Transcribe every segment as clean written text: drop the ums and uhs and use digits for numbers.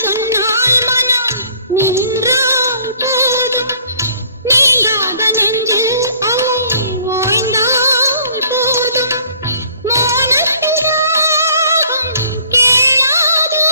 சொன்னால் மனம் நின்றால் போதும் நீங்காத நெஞ்சில் அலை ஓய்ந்தால் போதும் மௌனத்தின் தாகம் கேளாதோ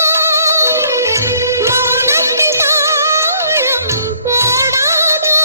மௌனத்தின் தாழம் போடாதோ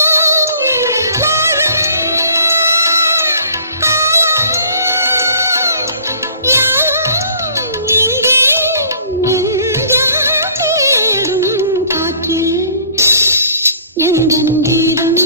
எந்தீரம்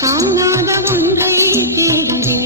காணாத ஒன்றை தேடுவே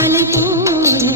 அலை போல